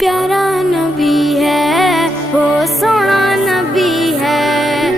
प्यारा नबी है, वो सोना नबी है,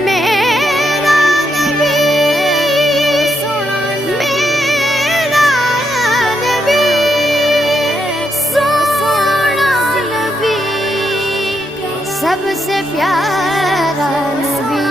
मेरा नबी, सोना मेरा नबी, सोना नबी, सबसे प्यारा नबी।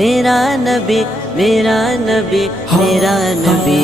मेरा नबी मेरा नबी मेरा नबी,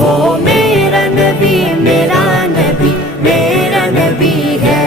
वो मेरा नबी मेरा नबी मेरा नबी है,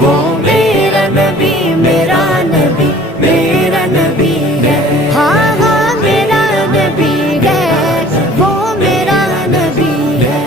वो मेरा नबी मेरा नबी मेरा नबी है, हाँ हाँ मेरा नबी है, वो मेरा नबी है,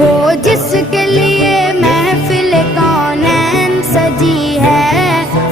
वो जिसके लिए महफिल कौनैन सजी है,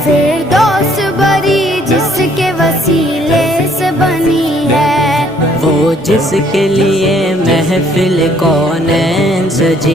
फिरदौस बरी जिसके वसीले से बनी है, वो जिसके लिए महफिल कौनैन सजी।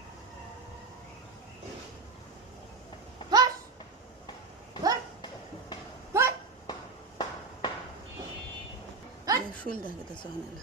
শুল দেখাতেছে অনেক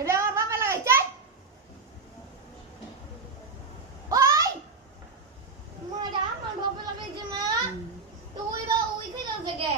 এটা আমার বাবা লাগাইছে। ওই মারা আমার বাবা লাগাইছে না, তো ওই খাইছে কে?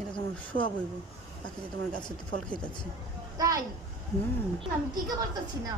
এটা তোমার শোয়া বইব, পাখিতে তোমার গাছে তো ফল খেতেছে। তাই আমি টিকে পারতেছি না।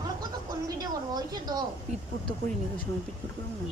আমার কত কোন ভিডিও করবো হয়েছে তো পিটপুট তো করিনি, ওই সময় পিটপুট করবো না।